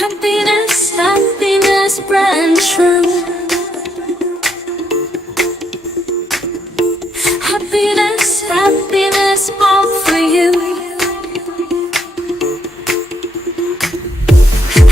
Happiness, happiness, bright and true. Happiness, happiness, all for you.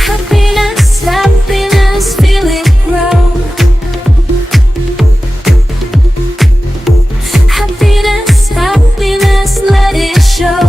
Happiness, happiness, feel it grow. Happiness, happiness, let it show.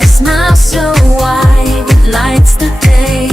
A smile so wide, it lights the day.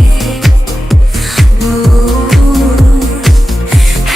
Ooh.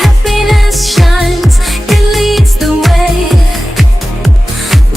Happiness shines, it leads the way.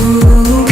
Ooh.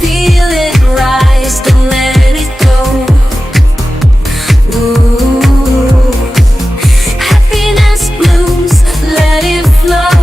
Feel it rise, don't let it go. Ooh. Happiness blooms, let it flow.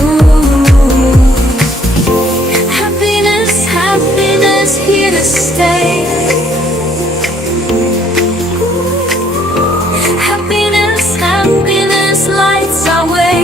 Ooh. Happiness, happiness, here to stay. Happiness, happiness, lights our way.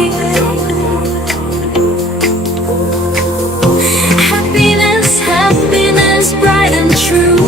Happiness, happiness, bright and true.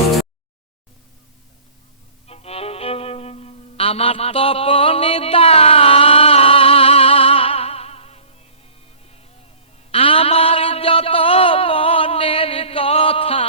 আমার তপনিতা আমার যত মনের কথা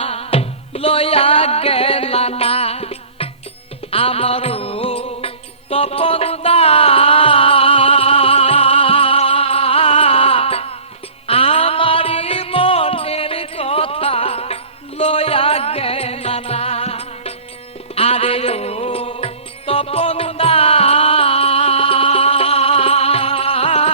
লইয়া গেলা না আমারও তপনদা আমারই মনের কথা লইয়া গেলা না আরে ও তপনদা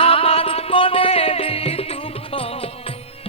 আমার মনের দুঃখ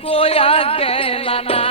কইয়া গেলা না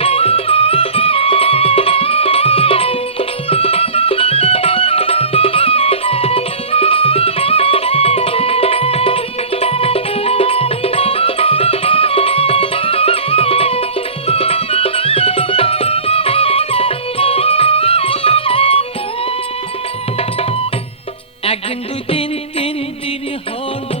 একদিন দুই দিন তিন দিন হলো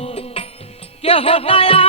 কেহ দয়া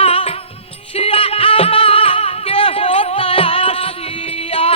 শিয়া আমার কেহ দয়া শিয়া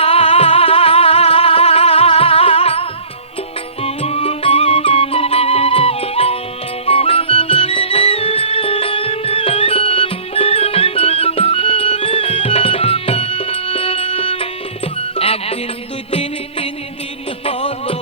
একদিন দুই দিন তিন দিন হলো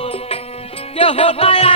কেহ দয়া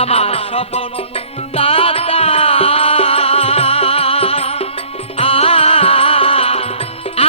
আমার স্বপন দাদা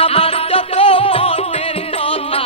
আমার যত মনের কথা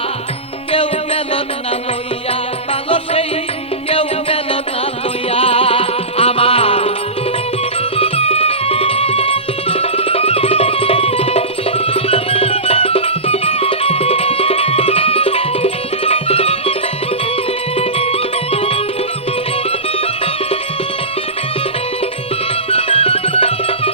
কেউ গেল না লইয়া ভালো সেই কেউ গেল না লইয়া আমার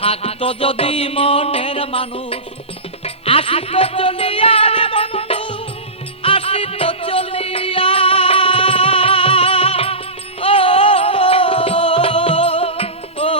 থাকতো যদি মনের মানুষ আসিত চলিয়া রে বন্ধু আসিত চলিয়া ও ও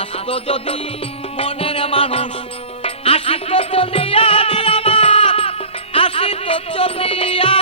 আসতো যদি মনের মানুষ আসিত চলিয়া রে আমার আসিত চলিয়া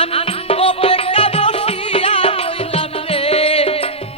আমি অপেক্ষা বসিয়া রইলাম রে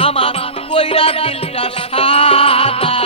আমার কইরা দিলটা সাদা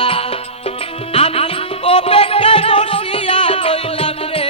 আমি অপেক্ষায় বসিয়া রইলাম রে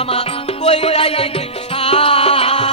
আমার কইরা এই দিল সাদা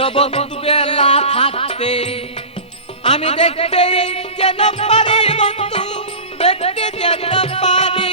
আইসো বন্ধু বেলা থাকতে আমি দেখতে যেন পারি বন্ধু দেখতে যেন পারি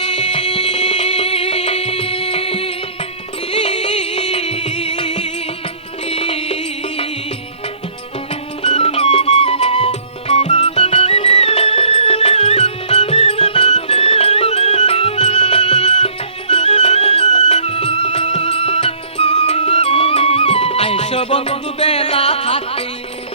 আইসো বন্ধু বেলা থাকতে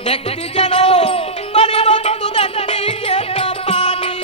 দেখতে যেন পারি বন্ধু দেখতে যেন পারি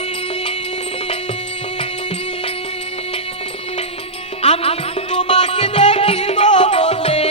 আমি তোমাকে দেখিব বলে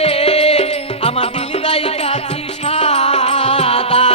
আমার দিল রাইখাছি সাদা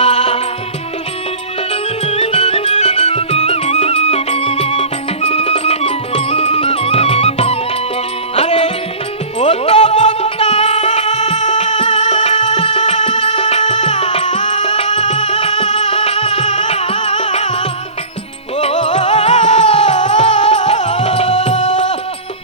আরে ও তো বন্ধা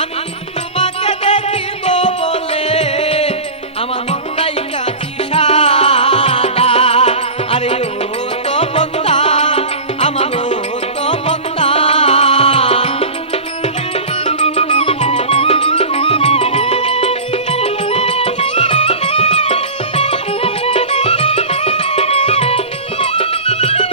আমি তোমাকে দেখিব বলে আমার মনটাই কাছি সাদা আরে ও তো বন্ধা আমার ও তো বন্ধা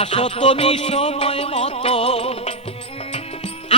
আসো তুমি সময় মতো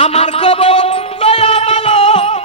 আমার খবর লইয়া বলো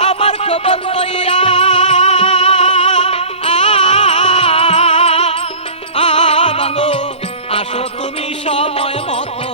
আমার খবর লইয়া বলো আসো তুমি সময় মতো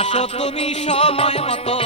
আসো তুমি সময় মতো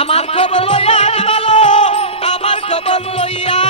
আমার খবর লইয়া বলো আমার খবর লইয়া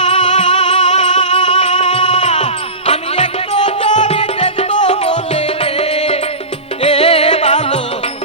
আমি এক নজরে দেখব বলে এ ভালো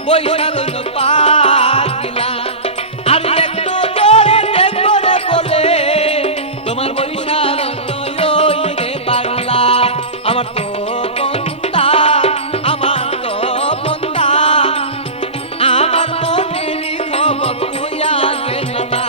বৈশা রইল পাগলা আমি এক নজরে দেখব রে বলে তোমার বৈশা রইল রে পাগলা আমার তো বন্ধা আমার তো বন্ধা আমার মনের খবর কইয়া গেল না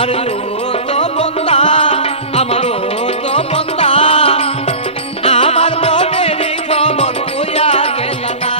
আরে ও তো বন্ধা আমার ও তো বন্ধা আমার মনের খবর কইয়া গেল না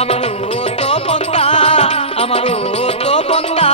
আমার ও তো বন্ধা আমার ও তো বন্ধা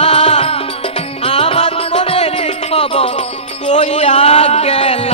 আমার মনের খবর কইয়া গেল